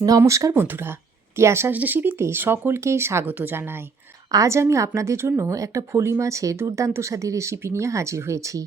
নমস্কার বন্ধুরা, তিয়াশাস রেসিপিতে সকলকেই স্বাগত জানাই। আজ আমি আপনাদের জন্য একটা ফলি মাছের দুর্দান্ত স্বাদের রেসিপি নিয়ে হাজির হয়েছি,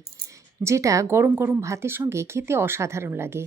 যেটা গরম গরম ভাতের সঙ্গে খেতে অসাধারণ লাগে।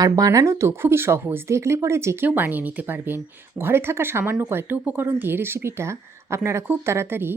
আর বানানো তো খুবই সহজ, দেখলে পরে যে কেউ বানিয়ে নিতে পারবেন। ঘরে থাকা সামান্য কয়েকটা উপকরণ দিয়ে রেসিপিটা আপনারা খুব তাড়াতাড়ি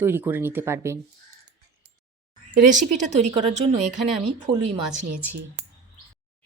তৈরি করে নিতে পারবেন। রেসিপিটা তৈরি করার জন্য এখানে আমি ফলুই মাছ নিয়েছি।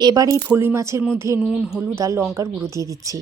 এবার এই ফলুই মাছের মধ্যে নুন, হলুদ আর লঙ্কার গুঁড়ো দিয়ে দিচ্ছি।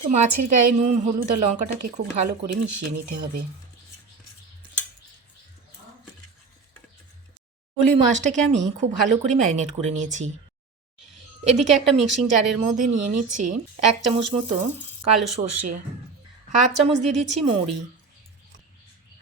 তো মাছের গায়ে নুন, হলুদ আর লঙ্কাটাকে খুব ভালো করে মিশিয়ে নিতে হবে। ফলুই মাছটাকে আমি খুব ভালো করে ম্যারিনেট করে নিয়েছি। এদিকে একটা মিক্সিং জারের মধ্যে নিয়ে নিচ্ছি 1 চামচ মতো কালো সর্ষে, হাফ চামচ দিয়ে দিচ্ছি মৌরি,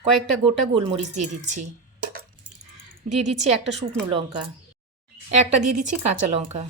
কয়েকটা গোটা গোলমরিচ দিয়ে দিচ্ছি একটা শুকনো লঙ্কা, একটা দিয়ে দিচ্ছি কাঁচা লঙ্কা,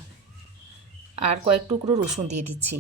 আর কয়েক টুকরো রসুন দিয়ে দিচ্ছি।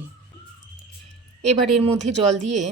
এবার এর মধ্যে জল দিয়ে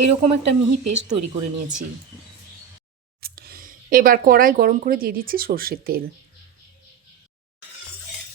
এইরকম একটা মিহি পেস্ট তৈরি করে নিয়েছি। এবার কড়াই গরম করে দিয়ে দিচ্ছি সর্ষের তেল।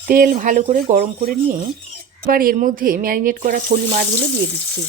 তেল ভালো করে গরম করে নিয়ে এবার এর মধ্যে ম্যারিনেট করা ফলি মাছগুলো দিয়ে দিচ্ছি।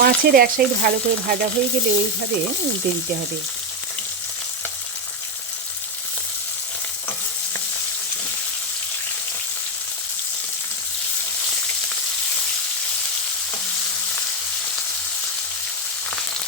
মাছের এক সাইড ভালো করে ভাজা হয়ে গেলে এইভাবে উল্টে দিতে হবে।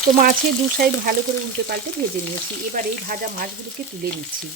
তো মাছের দু সাইড ভালো করে উল্টে পাল্টে ভেজে নিয়েছি। এবার এই ভাজা মাছগুলোকে তুলে নিচ্ছি।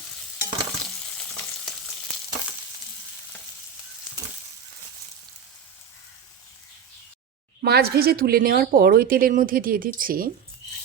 মাছ ভেজে তুলে নেওয়ার পর ওই তেলের মধ্যে দিয়ে দিচ্ছি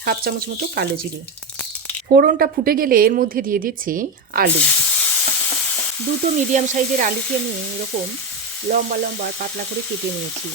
হাফ চামচ মতো কালো জিরে। ফোড়নটা ফুটে গেলে এর মধ্যে দিয়ে দিচ্ছি আলু। দুটো মিডিয়াম সাইজের আলুকে আমি এরকম লম্বা লম্বা পাতলা করে কেটে নিয়েছি,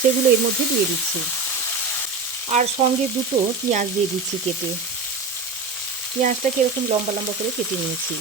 সেগুলো এর মধ্যে দিয়ে দিচ্ছি। আর সঙ্গে দুটো পেঁয়াজ দিয়ে দিচ্ছি কেটে। পেঁয়াজটাকে এরকম লম্বা লম্বা করে কেটে নিয়েছি।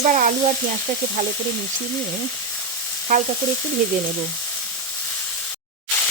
এবার আলু আর পেঁয়াজটাকে ভালো করে মিশিয়ে নিয়ে হালকা করে একটু ভেজে নেব।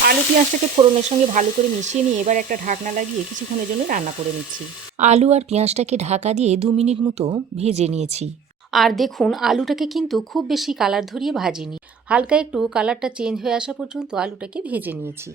আলু পেঁয়াজটাকে ফোড়নের সঙ্গে ভালো করে মিশিয়ে নিয়ে এবার একটা ঢাকনা লাগিয়ে কিছুক্ষণের জন্য রান্না করে নিচ্ছি। আলু আর পেঁয়াজটাকে ঢাকা দিয়ে 2 মিনিট মতো ভেজে নিয়েছি। আর দেখুন, আলুটাকে কিন্তু খুব বেশি কালার ধরিয়ে ভাজিনি, হালকা একটু কালারটা চেঞ্জ হয়ে আসা পর্যন্ত আলুটাকে ভেজে নিয়েছি।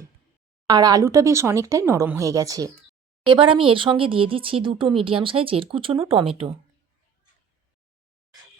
আর আলুটা বেশ অনেকটাই নরম হয়ে গেছে। এবার আমি এর সঙ্গে দিয়ে দিচ্ছি দুটো মিডিয়াম সাইজের কুচনো টমেটো।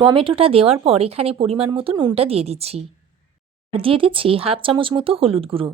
টমেটোটা দেওয়ার পর এখানে পরিমাণ মতো নুনটা দিয়ে দিচ্ছি। আর দিয়ে দিচ্ছি হাফ চামচ মতো হলুদ গুঁড়ো,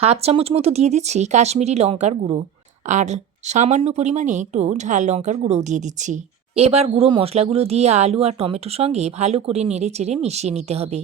হাফ চামচ মতো দিয়ে দিচ্ছি কাশ্মীরি লঙ্কার গুঁড়ো, আর সামান্য পরিমাণে একটু ঝাল লঙ্কার গুঁড়োও দিয়ে দিচ্ছি। এবার গুঁড়ো মশলাগুলো দিয়ে আলু আর টমেটোর সঙ্গে ভালো করে নেড়ে চেড়ে মিশিয়ে নিতে হবে।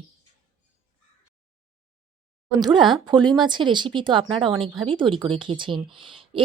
বন্ধুরা, ফলুই মাছের রেসিপি তো আপনারা অনেকভাবেই তৈরি করে খেয়েছেন।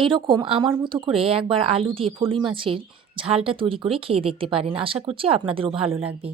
এই রকম আমার মতো করে একবার আলু দিয়ে ফলুই মাছের ঝালটা তৈরি করে খেয়ে দেখতে পারেন, আশা করছি আপনাদেরও ভালো লাগবে।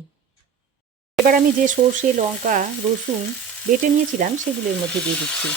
এবার আমি যে সর্ষে, লঙ্কা, রসুন বেটে নিয়েছিলাম সেগুলো এর মধ্যে দিয়ে দিচ্ছি।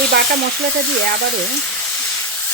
এই বাটা মশলাটা দিয়ে আবারও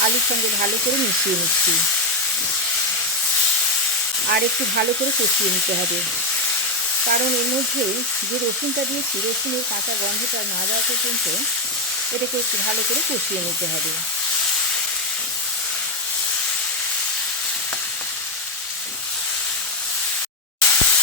আলুর সঙ্গে ভালো করে মিশিয়ে নিচ্ছি। আর একটু ভালো করে কষিয়ে নিতে হবে, কারণ এর মধ্যে যে রসুনটা দিয়েছি, রসুনের কাঁচা গন্ধটা না যাওয়া পর্যন্ত এটাকে একটু ভালো করে কষিয়ে নিতে হবে।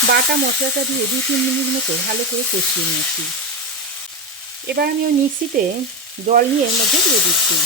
বাটা মশলাটা দিয়ে 2-3 মিনিট মতো ভালো করে কষিয়ে নিয়েছি। এবার আমি ওই মিক্সিতে জল নিয়ে এর মধ্যে দিয়ে দিচ্ছি।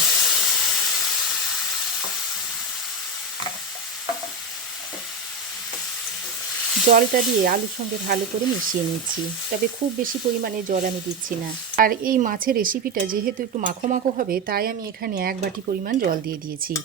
জলটা দিয়ে আলুর সঙ্গে ভালো করে মিশিয়ে নিচ্ছি, তবে খুব বেশি পরিমাণে জল আমি দিচ্ছি না। আর এই মাছের রেসিপিটা যেহেতু একটু মাখো মাখো হবে, তাই আমি এখানে 1 বাটি পরিমাণ জল দিয়ে দিয়েছি।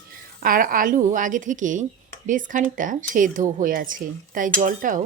আর আলু আগে থেকেই বেশ খানিকটা সেদ্ধ হয়ে আছে, তাই জলটাও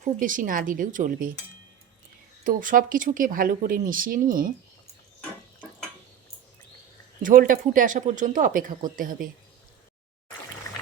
খুব বেশি না দিলেও চলবে। তো সব কিছুকে ভালো করে মিশিয়ে নিয়ে ঝোলটা ফুটে আসা পর্যন্ত অপেক্ষা করতে হবে।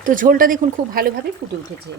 তো ঝোলটা দেখুন খুব ভালোভাবে ফুটে উঠেছে।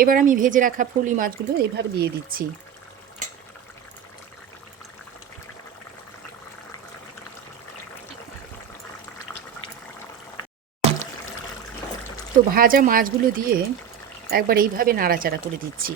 এবার আমি ভেজে রাখা ফলি মাছগুলো এইভাবে দিয়ে দিচ্ছি। তো ভাজা মাছগুলো দিয়ে একবার এইভাবে নাড়াচাড়া করে দিচ্ছি।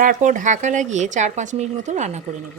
তারপর ঢাকা লাগিয়ে 4-5 মিনিট মতো রান্না করে নেব।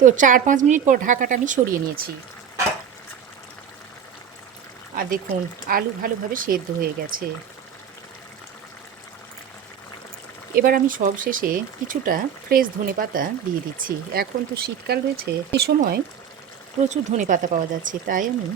তো 4-5 মিনিট পর ঢাকাটা আমি সরিয়ে নিয়েছি। আর দেখুন আলু ভালোভাবে সেদ্ধ হয়ে গেছে। এবার আমি সব শেষে কিছুটা ফ্রেশ ধনেপাতা দিয়ে দিচ্ছি। এখন তো শীতকাল রয়েছে, এই সময় প্রচুর ধনেপাতা পাওয়া যাচ্ছে, তাই আমি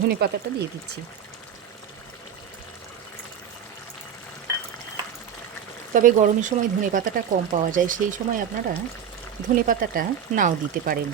ধনেপাতাটা দিয়ে দিচ্ছি। তবে গরমের সময় ধনেপাতাটা কম পাওয়া যায়, সেই সময় আপনারা ধনেপাতাটা নাও দিতে পারেন।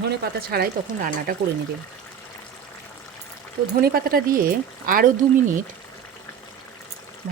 ধনেপাতা ছাড়াই তখন রান্নাটা করে নেবেন। তো ধনেপাতাটা দিয়ে আরও 2 মিনিট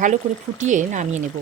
ভালো করে ফুটিয়ে নামিয়ে নেব।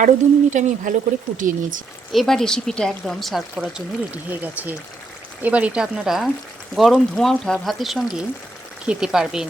আরও 2 মিনিট আমি ভালো করে ফুটিয়ে নিয়েছি। এবার রেসিপিটা একদম সার্ভ করার জন্য রেডি হয়ে গেছে। এবার এটা আপনারা গরম ধোঁয়া ওঠা ভাতের সঙ্গে খেতে পারবেন,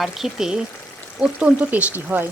আর খেতে অত্যন্ত টেস্টি হয়।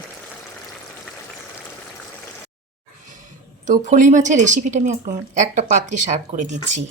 তো ফলি মাছের রেসিপিটা আমি এখন একটা পাত্রে সার্ভ করে দিচ্ছি।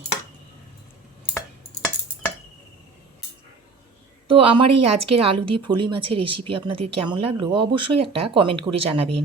তো আমার এই আজকের আলু দিয়ে ফলি মাছের রেসিপি আপনাদের কেমন লাগলো অবশ্যই একটা কমেন্ট করে জানাবেন।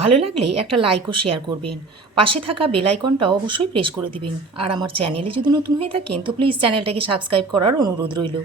ভালো লাগলে একটা লাইক ও শেয়ার করবেন। পাশে থাকা বেল আইকনটা অবশ্যই প্রেস করে দিবেন। আর আমার চ্যানেলে যদি নতুন হয়ে থাকেন তো প্লিজ চ্যানেলটাকে সাবস্ক্রাইব করার অনুরোধ রইল।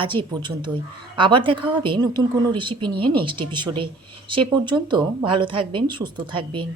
আজ এ পর্যন্তই। আবার দেখা হবে নতুন কোনো রেসিপি নিয়ে নেক্সট এপিসোডে। সে পর্যন্ত ভালো থাকবেন, সুস্থ থাকবেন।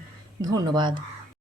ধন্যবাদ।